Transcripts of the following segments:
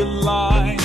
the line.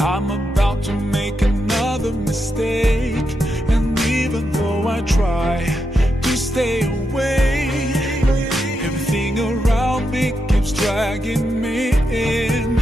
I'm about to make another mistake, and even though I try to stay away, everything around me keeps dragging me in.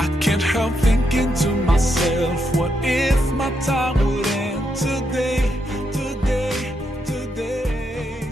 I can't help thinking to myself, what if my time would end today, today, today?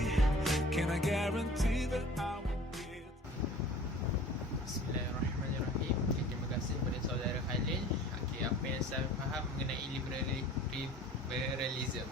Can I guarantee that I will get... Bismillahirrahmanirrahim. Terima kasih kepada saudara Khalil. Apa yang saya faham mengenai liberalism.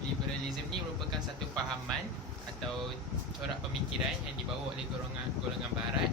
Liberalism ni merupakan satu fahaman atau corak pemikiran yang dibawa oleh golongan barat,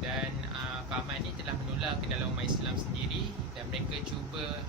dan fahaman ini telah menular ke dalam umat Islam sendiri, dan mereka cuba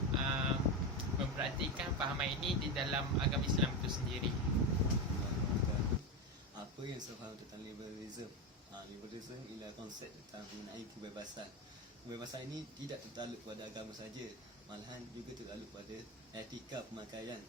mempraktikkan fahaman ini di dalam agama Islam itu sendiri. Apa yang saya faham tentang liberalism? Liberalism ialah konsep tentang mengenai kebebasan. Kebebasan ini tidak tertaluk pada agama saja, malahan juga tertaluk pada etika pemakaian,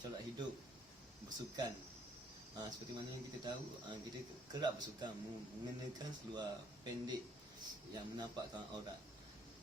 corak hidup, bersukan. Seperti mana yang kita tahu, kita kerap bersukan mengenakan seluar pendek yang menampakkan aurat.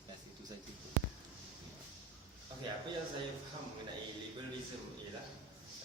Itu saja. Okey, apa yang saya faham mengenai liberalism ialah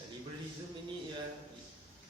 liberalism ini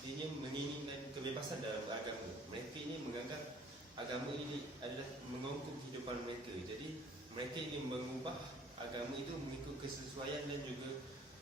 dia menginginkan kebebasan dalam agama. Mereka ini menganggap agama ini adalah mengongkong kehidupan mereka. Jadi mereka ingin mengubah agama itu mengikut kesesuaian dan juga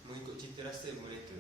mengikut cita rasa mereka.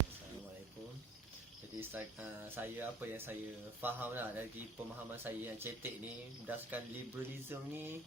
Assalamualaikum. Jadi saya apa yang saya faham lah dari pemahaman saya yang cetek ni, berdasarkan liberalism ni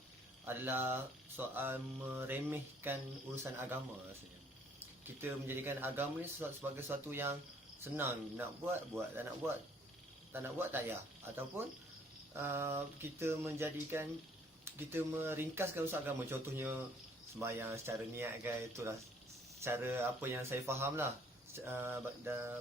adalah soal meremehkan urusan agama rasanya. Kita menjadikan agama ni sebagai sesuatu yang senang, nak buat, tak nak buat, tak payah. Ataupun kita meringkaskan urusan agama. Contohnya sembahyang secara niat kan, itulah cara apa yang saya faham lah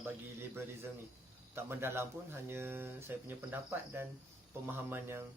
bagi liberalism ni. Tak mendalam pun, hanya saya punya pendapat dan pemahaman yang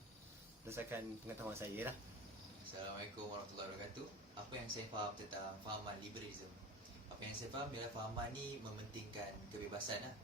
berdasarkan pengetahuan saya lah. Assalamualaikum warahmatullahi wabarakatuh. Apa yang saya faham tentang fahaman liberalism? Apa yang saya faham ialah fahaman ni mementingkan kebebasan lah.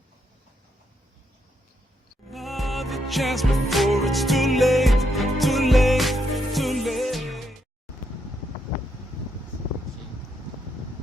Another chance before it's too late, too late, too late.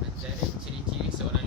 Antara ciri-ciri seseorang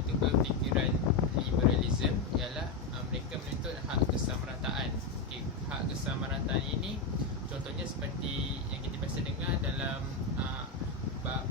itu berfikiran liberalism ialah mereka menuntut hak kesamarataan. Hak kesamarataan ini contohnya seperti yang kita biasa dengar dalam bab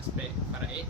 aspek faraid,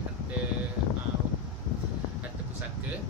harta pusaka.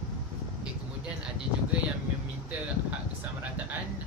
Kemudian ada juga yang meminta hak kesamarataan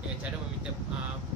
dengan cara meminta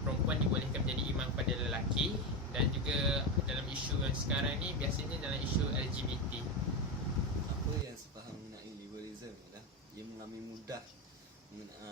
perempuan dibolehkan menjadi imam kepada lelaki, dan juga dalam isu yang sekarang ni biasanya dalam isu LGBT. Apa yang saya faham mengenai liberalism adalah ia mengambil mudah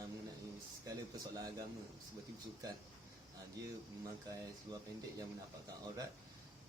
mengenai segala persoalan agama seperti bersukan. Dia memakai seluar pendek yang menampakkan aurat,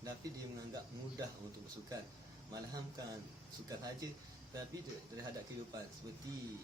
tapi dia menganggap mudah untuk bersukan. Malahan bukan sukan saja, tapi terhadap kehidupan seperti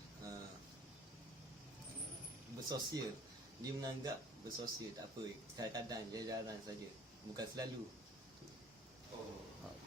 bersosial. Dia menganggap bersosial tak apa, kadang-kadang, jarang saja, bukan selalu.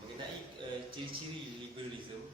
Mengenai ciri-ciri liberalism,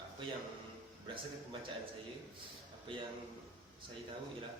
apa yang berdasarkan pembacaan saya, apa yang saya tahu ialah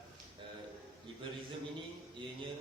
liberalism ini ianya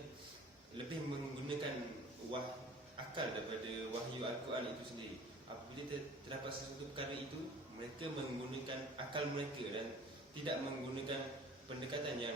lebih menggunakan akal daripada wahyu Al-Quran itu sendiri. Apabila terdapat sesuatu perkara itu, mereka menggunakan akal mereka dan tidak menggunakan pendekatan yang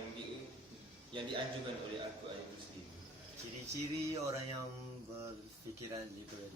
dianjurkan oleh Al-Quran itu sendiri. Ciri-ciri orang yang berfikiran liberal,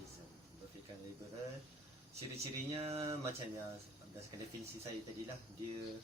ciri-cirinya macam yang berdasarkan definisi saya tadilah, dia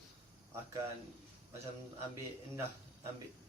akan macam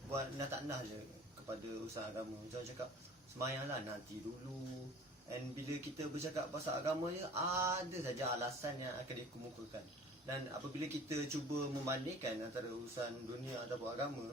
buat endah tak endah je kepada urusan agama. Jangan cakap semayang lah, nanti dulu. And bila kita bercakap pasal agama je, ada saja alasan yang akan dikemukakan. Dan apabila kita cuba membandingkan antara urusan dunia ataupun agama,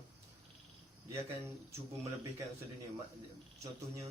dia akan cuba melebihkan urusan dunia. Contohnya,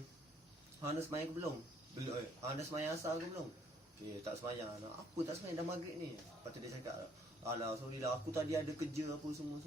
anda semayang ke belum? Belum. Anda semayang asal ke belum? Okay, tak semayang. Apa tak semayang, dah maghrib ni? Lepas tu dia cakap, alah sorry lah, aku tadi ada kerja apa semua.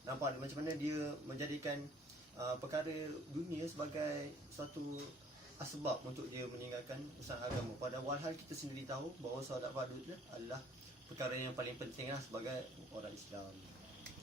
Nampak macam mana dia menjadikan perkara dunia sebagai satu asbab untuk dia meninggalkan urusan agama. Padahal kita sendiri tahu bahawa solat fardu adalah perkara yang paling penting lah sebagai orang Islam.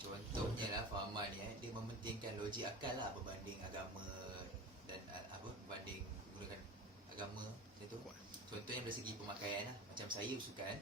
Contohnya lah fahaman ni dia mementingkan logik akal lah berbanding agama dan berbanding menggunakan agama macam tu. Contohnya dari segi pemakaian lah. Macam saya usukan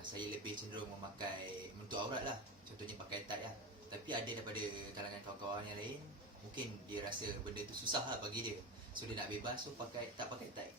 saya lebih cenderung memakai menutup aurat lah. Contohnya pakai tie lah. Tapi ada daripada kalangan kawan-kawan yang lain, mungkin dia rasa benda tu susah lah bagi dia. So dia nak bebas, so tak pakai tie.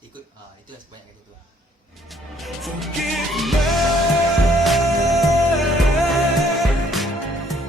Itulah sebanyak kata tu. Forgive me.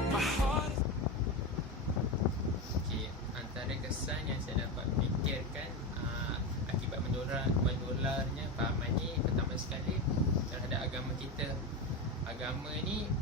My heart. Okey, antara kesan yang saya dapat fikirkan akibat menularnya fahaman ni, pertama sekali terhadap agama kita. Agama ni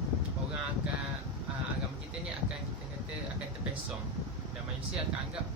agama kita ni akan kita kata akan terpesong, dan manusia akan anggap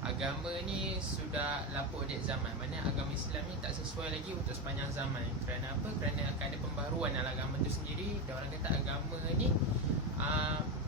agama ni sudah lapuk dek zaman. Mana agama Islam ni tak sesuai lagi untuk sepanjang zaman. Kerana apa? Kerana akan ada pembaruan dalam agama tu sendiri, dan orang kata agama ni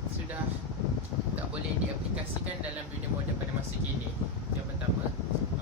sudah tak boleh diaplikasikan dalam dunia moden pada masa kini. Yang pertama.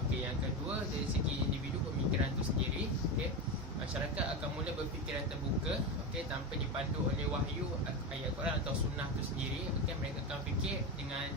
Okey, yang kedua, dari segi individu pemikiran tu sendiri, okey, masyarakat akan mula berfikiran terbuka, okey, tanpa dipandu oleh wahyu ayat Quran atau sunnah tu sendiri. Okey, mereka akan fikir dengan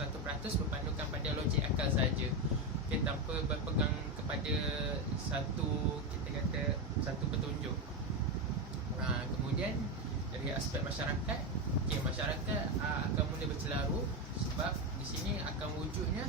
100% berpandukan pada logik akal saja. Okey, tanpa berpegang kepada satu petunjuk. Kemudian dari aspek masyarakat, okey, masyarakat akan mula bercelaru sebab di sini akan wujudnya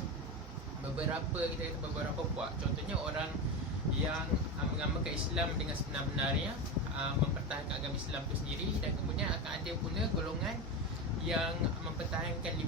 beberapa puak. Contohnya orang yang mengamalkan Islam dengan sebenar-benarnya, mempertahankan agama Islam itu sendiri, dan kemudian akan ada pula golongan yang mempertahankan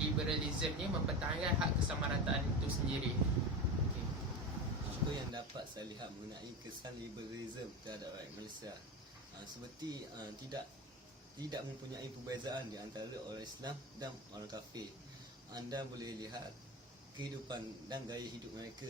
liberalism ni, mempertahankan hak kesamarataan itu sendiri. Okay. Apa yang dapat saya lihat mengenai kesan liberalism terhadap rakyat Malaysia, seperti tidak mempunyai perbezaan di antara orang Islam dan orang kafir. Anda boleh lihat kehidupan dan gaya hidup mereka,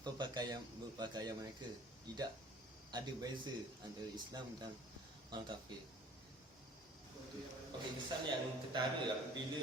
berpakaian mereka, tidak ada beza antara Islam dan orang kafir. Okey, kesan yang ketara apabila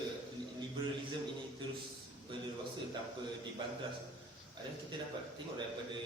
liberalism ini terus berleluasa tanpa dibantras adalah kita dapat tengok daripada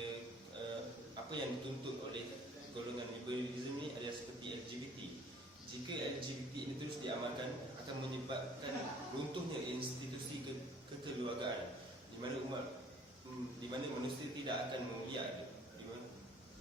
apa yang dituntut oleh golongan liberalism ini adalah seperti LGBT. Jika LGBT ini terus diamalkan, akan menyebabkan runtuhnya institusi kekeluargaan, di mana manusia tidak akan memulia,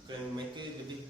kerana mereka lebih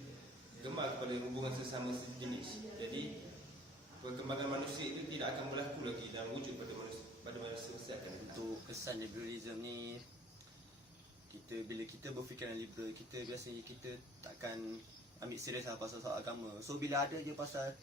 gemar kepada hubungan sesama sejenis. Jadi perkembangan manusia itu tidak akan berlaku lagi dalam wujud pada manusia akan datang. Untuk kesan liberalism ni, bila kita berfikiran liberal, kita biasanya kita takkan ambil serius lah pasal soal agama. So bila ada je pasal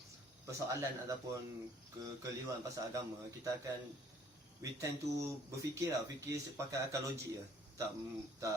persoalan ataupun kekeliruan pasal agama, we tend to fikir pakai akal logik je. Tak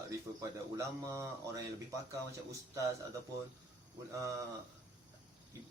refer pada ulama, orang yang lebih pakar macam ustaz ataupun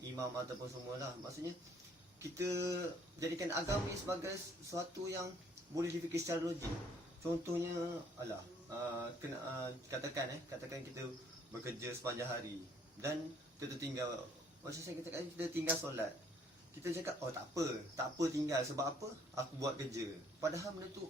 imam ataupun semualah. Maksudnya kita jadikan agama ni sebagai sesuatu yang boleh difikir secara logik. Contohnya katakan kita bekerja sepanjang hari dan kita tertinggal, macam saya katakan, kita tinggal solat. Kita cakap, oh tak apa tinggal, sebab apa? Aku buat kerja. Padahal benda tu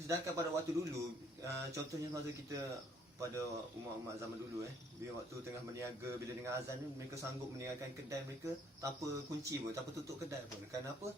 sedangkan pada waktu dulu, contohnya masa kita pada umat-umat zaman dulu, bila waktu tengah berniaga, bila dengar azan ni, mereka sanggup meninggalkan kedai mereka tanpa kunci pun, tanpa tutup kedai pun. Kenapa?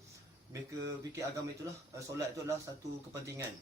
Mereka fikir agama itulah, solat itu adalah satu kepentingan.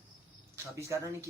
Tapi sekarang ni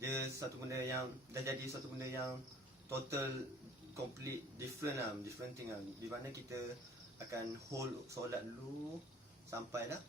dia satu benda yang dah jadi satu benda yang total complete different thing lah. Di mana kita akan hold solat dulu sampailah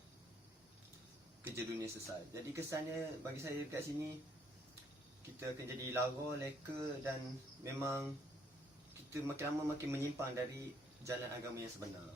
kerja dunia selesai. Jadi kesannya bagi saya dekat sini, kita akan jadi lara, leka, dan memang kita makin lama makin menyimpang dari jalan agama yang sebenar.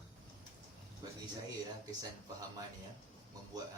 Bagi saya lah, kesan fahaman ni membuat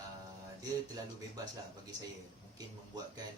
dia terlalu bebas lah bagi saya. Mungkin membuatkan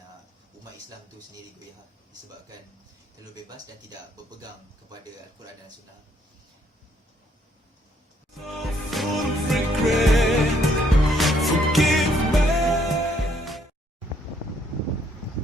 umat Islam tu sendiri goyah disebabkan terlalu bebas dan tidak berpegang kepada Al-Quran dan Sunnah. Full of regret. Forgive me.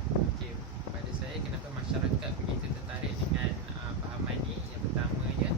Okey, pada saya kenapa masyarakat begitu tertarik dengan fahaman ni? Yang pertamanya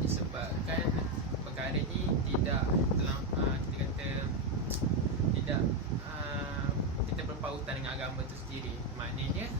disebabkan perkara ni tidak kita berpautan dengan agama itu sendiri. Maknanya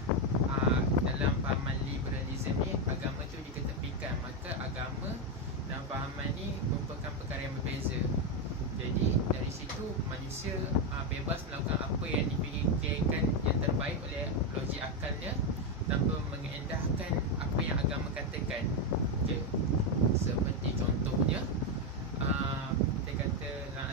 dalam fahaman liberalism ni, agama tu diketepikan, maka agama dan fahaman ni merupakan perkara yang berbeza.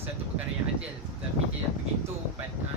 satu perkara yang adil, tapi tidak begitu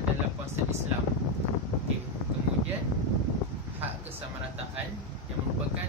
dalam konsep Islam. Okey, kemudian hak kesamarataan yang merupakan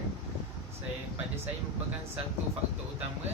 pada saya merupakan satu faktor utama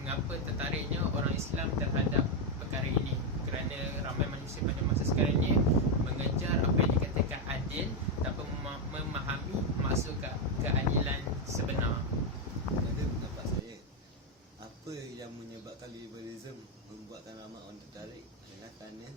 mengapa tertariknya orang Islam terhadap perkara ini, kerana ramai manusia pada masa sekarang ini mengejar apa yang dikatakan adil tanpa memahami maksud keadilan sebenar. Pada pendapat saya, apa yang menyebabkan liberalism membuatkan ramai orang tertarik adalah kerana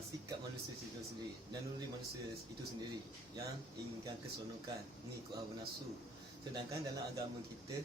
sikap manusia itu sendiri dan naluri manusia itu sendiri yang inginkan keseronokan, mengikut hawa nafsu. Sedangkan dalam agama kita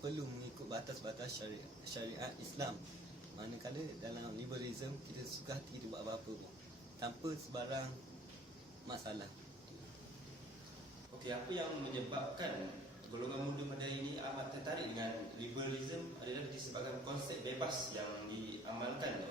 perlu mengikut batas-batas syariat Islam. Manakala dalam liberalism kita suka hati kita buat apa-apa pun tanpa sebarang masalah. Okey, apa yang menyebabkan golongan muda pada hari ini amat tertarik dengan liberalism adalah disebabkan konsep bebas yang diamalkan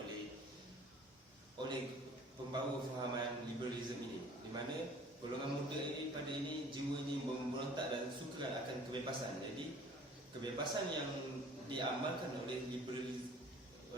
oleh pembawa fahaman liberalism ini, di mana golongan muda ini pada ini jiwa ini memberontak dan suka akan kebebasan. Jadi kebebasan yang diamalkan oleh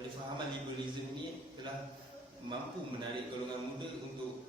fahaman liberalism ini telah mampu menarik golongan muda untuk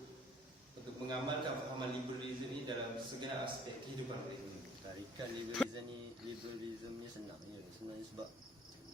mengamalkan fahaman liberalism ini dalam segala aspek kehidupan mereka. Tarikan liberalism ni senang je. Sebenarnya sebab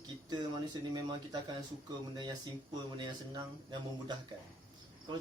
kita manusia ni memang kita akan suka benda yang simple, benda yang senang dan memudahkan. Kalau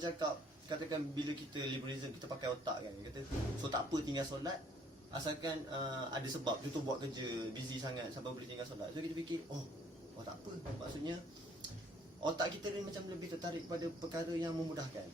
katakan bila kita liberalism, kita pakai otak kan. Kata, so tak apa tinggal solat, asalkan ada sebab. Contoh buat kerja, busy sangat sampai boleh tinggal solat. So kita fikir, oh tak apa. Maksudnya otak kita ni macam lebih tertarik pada perkara yang memudahkan.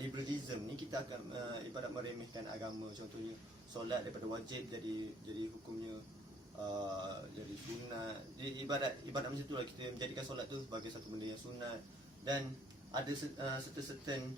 Liberalism ni kita akan ibarat meremehkan agama. Contohnya solat daripada wajib jadi hukumnya jadi sunat. Jadi ibarat macam itulah, kita menjadikan solat tu sebagai satu benda yang sunat. Dan ada certain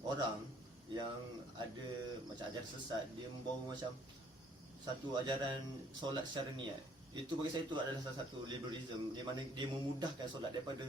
orang yang ada macam ajaran sesat, dia membawa macam satu ajaran solat secara niat. Itu bagi saya itu adalah salah satu liberalism, di mana dia memudahkan solat daripada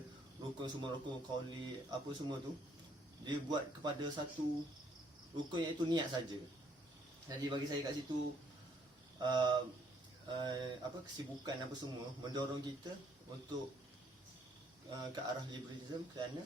semua rukun qauli apa semua tu, dia buat kepada satu rukun iaitu niat saja. Jadi bagi saya kat situ kesibukan apa semua mendorong kita untuk ke arah liberalism, kerana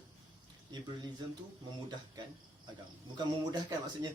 liberalism tu memudahkan agama. Bukan memudahkan maksudnya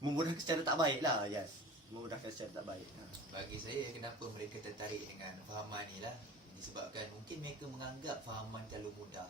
memudahkan secara tak baik lah, yes. Memudahkan secara tak baik. Bagi saya, kenapa mereka tertarik dengan fahaman ni lah, disebabkan mungkin mereka menganggap fahaman terlalu mudah.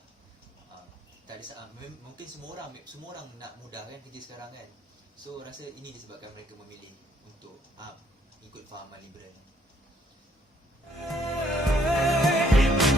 Tak ada mungkin semua orang nak mudah kan kerja sekarang kan. So rasa ini disebabkan mereka memilih untuk ikut fahaman liberal.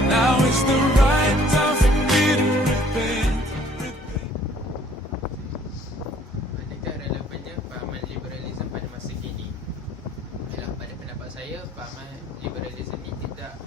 Now is the right time for me to repent. Adakah relevannya fahaman liberalism pada masa kini? Yalah, pada pendapat saya, fahaman liberalism ni tidak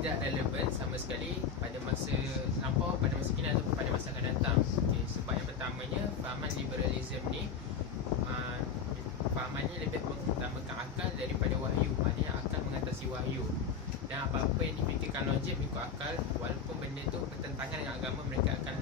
relevan sama sekali pada masa lampau, pada masa kini ataupun pada masa akan datang. Okay, sebab yang pertamanya, fahaman liberalism ni fahamannya lebih mengutamakan akal daripada wahyu. Maknanya akal mengatasi wahyu. Dan apa-apa yang difikirkan logik mengikut akal, walaupun benda tu bertentangan dengan agama, mereka akan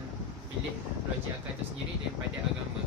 pilih logik akal itu sendiri daripada agama.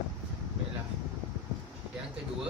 Baiklah. Yang kedua,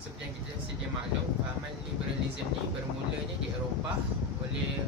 seperti yang kita sedia maklum, fahaman liberalism ni bermulanya di Eropah oleh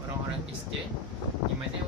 orang-orang Kristian, di mana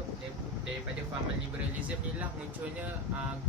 daripada fahaman liberalism ni lah munculnya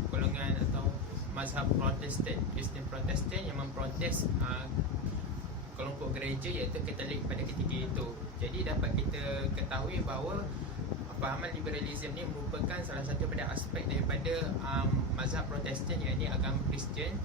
golongan atau mazhab Protestan, Kristian Protestan yang memprotes kelompok gereja iaitu Katolik pada ketika itu. Jadi dapat kita ketahui bahawa fahaman liberalism ni merupakan salah satu pada aspek daripada mazhab Protestan, iaitu agama Kristian,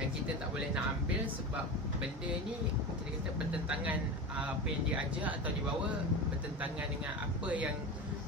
yang kita tak boleh nak ambil sebab benda ni kita kata bertentangan apa yang diajar atau dibawa bertentangan dengan apa yang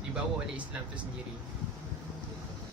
dibawa oleh Islam itu sendiri.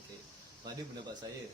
Okay. Pada pendapat saya,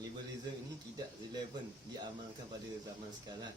liberalism ini tidak relevan diamalkan pada zaman sekarang.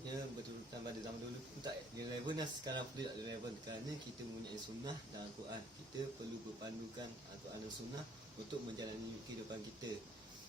Ya, betul-betul pada zaman dulu tak relevan dan sekarang pun tidak relevan, kerana kita mempunyai sunnah dan Al-Quran. Kita perlu berpandukan Al-Quran dan sunnah untuk menjalani kehidupan kita.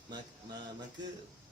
Maka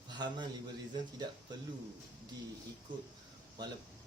fahaman liberalism tidak perlu diikut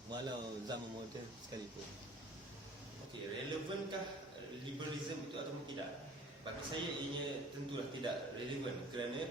walau zaman moden sekalipun. Okey, relevankah liberalism itu ataupun tidak? Bagi saya ianya tentulah tidak relevan, kerana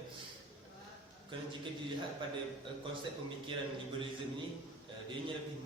jika dilihat pada konsep pemikiran liberalism ini, dia lebih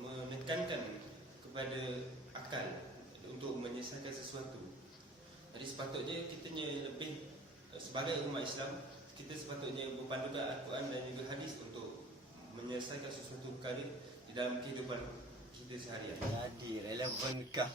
menekankan kepada akal untuk menyelesaikan sesuatu. Jadi sepatutnya kita lebih sebagai umat Islam, kita sepatutnya berpandukan Al-Quran dan juga hadis untuk menyelesaikan sesuatu perkara di dalam kehidupan kita seharian. Jadi relevankah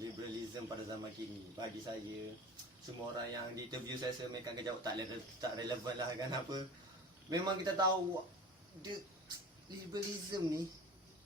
liberalism pada zaman kini? Bagi saya, semua orang yang di interview saya mereka akan jawab tak relevan lah kan apa. Memang kita tahu liberalism ni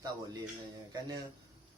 tak boleh sebenarnya. Kerana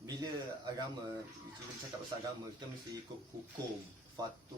bila agama, kita cakap pasal agama, kita mesti ikut hukum,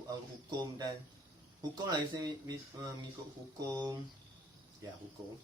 hukum dan hukum lah, mesti mengikut hukum. Ya, hukum.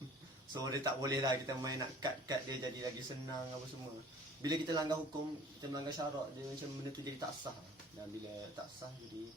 So dia tak boleh lah kita main nak cut dia jadi lagi senang apa semua. Bila kita langgar hukum, kita melanggar syarak, dia macam benda tu jadi tak sah. Dan bila tak sah jadi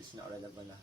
it's not relevant lah.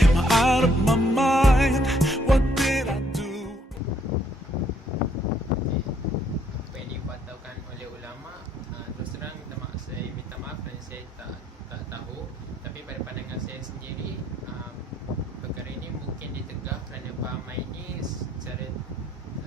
Am I out of my mind? What did I do? Apa yang difatwakan oleh ulama, terus terang saya minta maaf dan saya tak tahu. Tapi pada pandangan saya sendiri, perkara ini mungkin ditegah kerana fahaman ini secara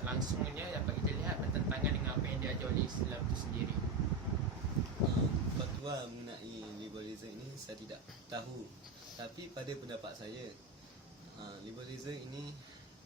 langsungnya dapat kita lihat bertentangan dengan apa yang diajar oleh Islam itu sendiri. Fatwa mengenai liberalism ini saya tidak tahu. Tapi pada pendapat saya, liberalism ini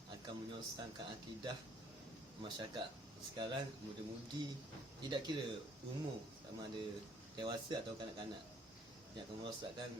akan menyosongkan akidah masyarakat sekarang muda-mudi, tidak kira umur, sama ada dewasa atau kanak-kanak, yang akan merosakkan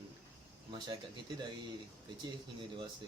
masyarakat kita dari kecil hingga dewasa.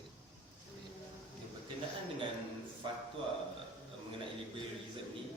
Berkenaan dengan fatwa mengenai liberalism ni,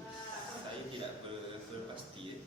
saya tidak berpasti.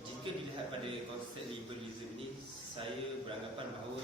Jika dilihat pada konsep liberalism ni, saya beranggapan bahawa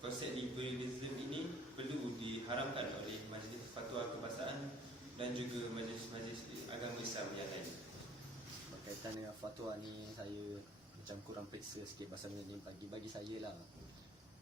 konsep liberalism ini perlu diharamkan oleh Majlis Fatwa Kebangsaan dan juga majlis-majlis agama Islam yang lain. Berkaitan dengan fatwa ni, saya macam kurang periksa sikit pasal benda ni. Bagi saya lah,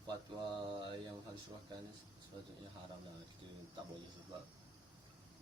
fatwa yang mensyuruhkan sepatutnya haram lah. Kita tak boleh, sebab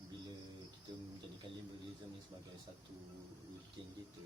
bila kita menjadikan liberalism ni sebagai satu rutin kita,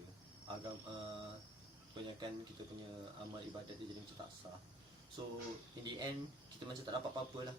kebanyakan kita punya amal ibadat dia jadi macam tak sah. So in the end kita macam tak dapat apa-apa lah.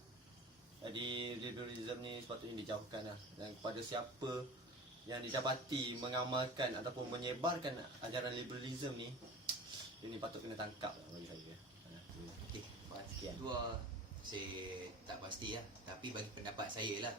Jadi liberalism ni sepatutnya dijauhkan lah. Dan kepada siapa yang didapati mengamalkan ataupun menyebarkan ajaran liberalism ni, dia ni patut kena tangkap lah bagi saya. Okey, Sekian. dua saya tak pasti lah. Tapi bagi pendapat saya lah,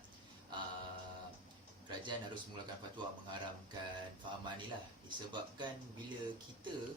kerajaan harus mulakan fatwa mengharamkan fahaman ni lah. Disebabkan bila kita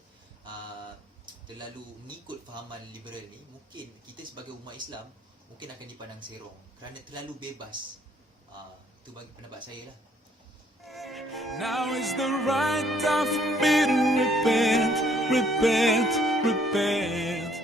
terlalu mengikut fahaman liberal ni, mungkin kita sebagai umat Islam mungkin akan dipandang serong kerana terlalu bebas. Itu bagi pendapat saya lah. Now is the right time for me to repent, repent, repent.